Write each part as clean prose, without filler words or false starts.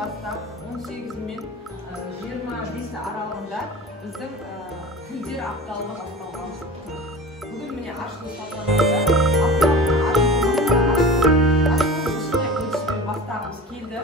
бастап 18 мен 25 аралығында біздің тілдер апталығы басталған. Бүгін міне ашылу салтанатында бастағымыз келді.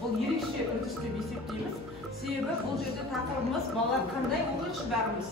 Бұл ерекше үрдіс деп есептейміз. Себебі бұл жерде тақырыбымыз балалар қандай оқиыншы бәріміз?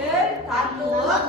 Тіл, татулық,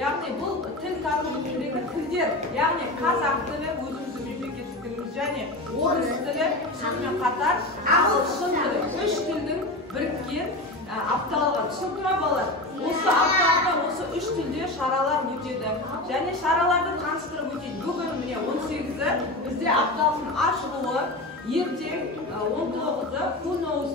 яғни бұл тіл татулық дегенде тілдер, яғни қазақ тілі өзіміздің мемлекеттік тіліміз және орыс тілі, сонымен қатар ағылшын тілі, үш тілдің біріккен апталығы. Түсінікті ме балалар? Осы апталықта осы үш тілде шаралар өтеді және шараларды таныстырып өтеді. Бүгін міне 18-і бізде апталықтың ашылуы, ертең 19-ы Who Knows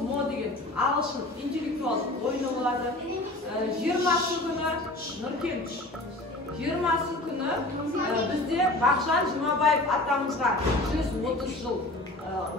More деген ағылшын интеллектуалдық ойыны болады. 20-сы күні Нұркен, 20-сы күні бізде Бақжан Жұмабаев атамызға 130 жыл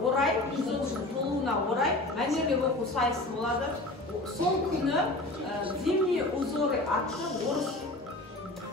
орай, 130 жыл толуына орай мәнерлеп оқу сайысы болады. Сол күні «Зимние узоры» атты орыс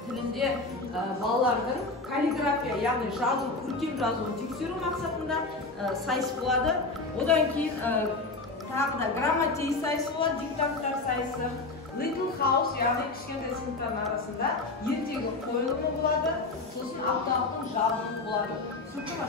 тілінде балалардың каллиграфия, яғни жазу, көркем жазуын тексеру мақсатында сайыс болады. Одан кейін тағы да грамотей сайысы болады, диктанттар сайысы. Little House, яғни кішкентай сыныптардың арасында ертегі қойылымы болады, сосын апталықтың жабылуы болады.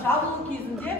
Жабылу кезінде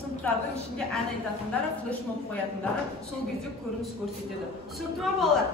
сыныптардың ішінде ән айтатындары, флешмоб қоятындары сол кезде көрініс көрсетеді. Түсінікті ме балалар?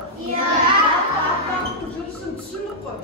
Апталықтың жүрісін түсіндік қой?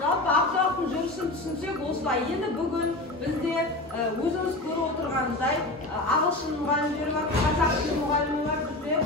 Жалпы апталықтың жүрісін түсінсек осылай. Енді бүгін бізде өзіңіз көріп отырғандай ағылшын мұғалімдері бар, қазақ тілі мұғалімі бар, бізде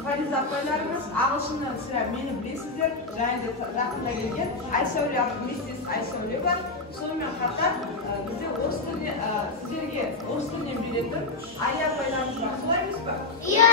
Фариза апайларымыз ағылшыннан сірә мені білесіздер, және де жақында келген Айсәуле вместе Айсәуле бар. Сонымен қатар бізде орыс тіліне сіздерге орыс тілінен беретін Ая апайларымыз бар. Солай емес пе? Иә!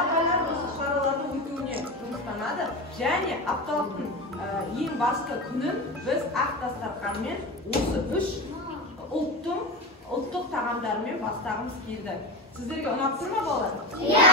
Апайлар осы шаралардың өтуіне жұмыстанады және апталықтың ең басты күнін біз ақ дастарханмен осы үш ұлттық тағамдармен бастағымыз келді. Сіздерге ұнап тұр ма балалар? Иә!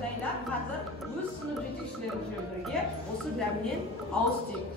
Жайлар қазір өз сынып жетекшілерімізбен бірге осы дәмнен ауыз тиейік.